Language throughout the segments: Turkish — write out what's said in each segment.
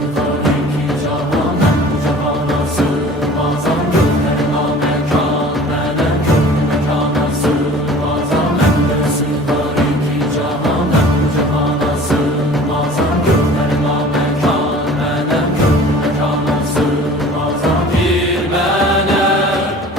sığar iki cahan, ben bu cihana sığmazam. Gönlüme mekan veren, gönlü mekana sığmazam. Bende sığar iki cahan, ben bu cihana sığmazam. Gönlüme mekan veren, gönlü mekana sığmazam. Bir mene,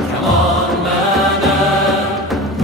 keman mene,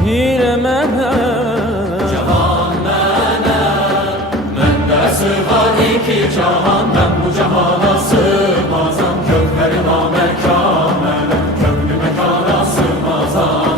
Pir mene, cahan mene. Bende sığar iki cahan, ben bu cihana sığmazam. Gönlüme mekan veren, gönlü mekana sığmazam.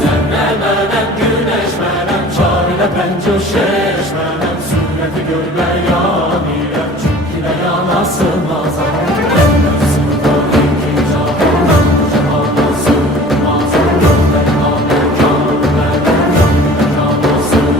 Zerre menem, güneş menem, çarine pençe şeş menem. Sureti görmek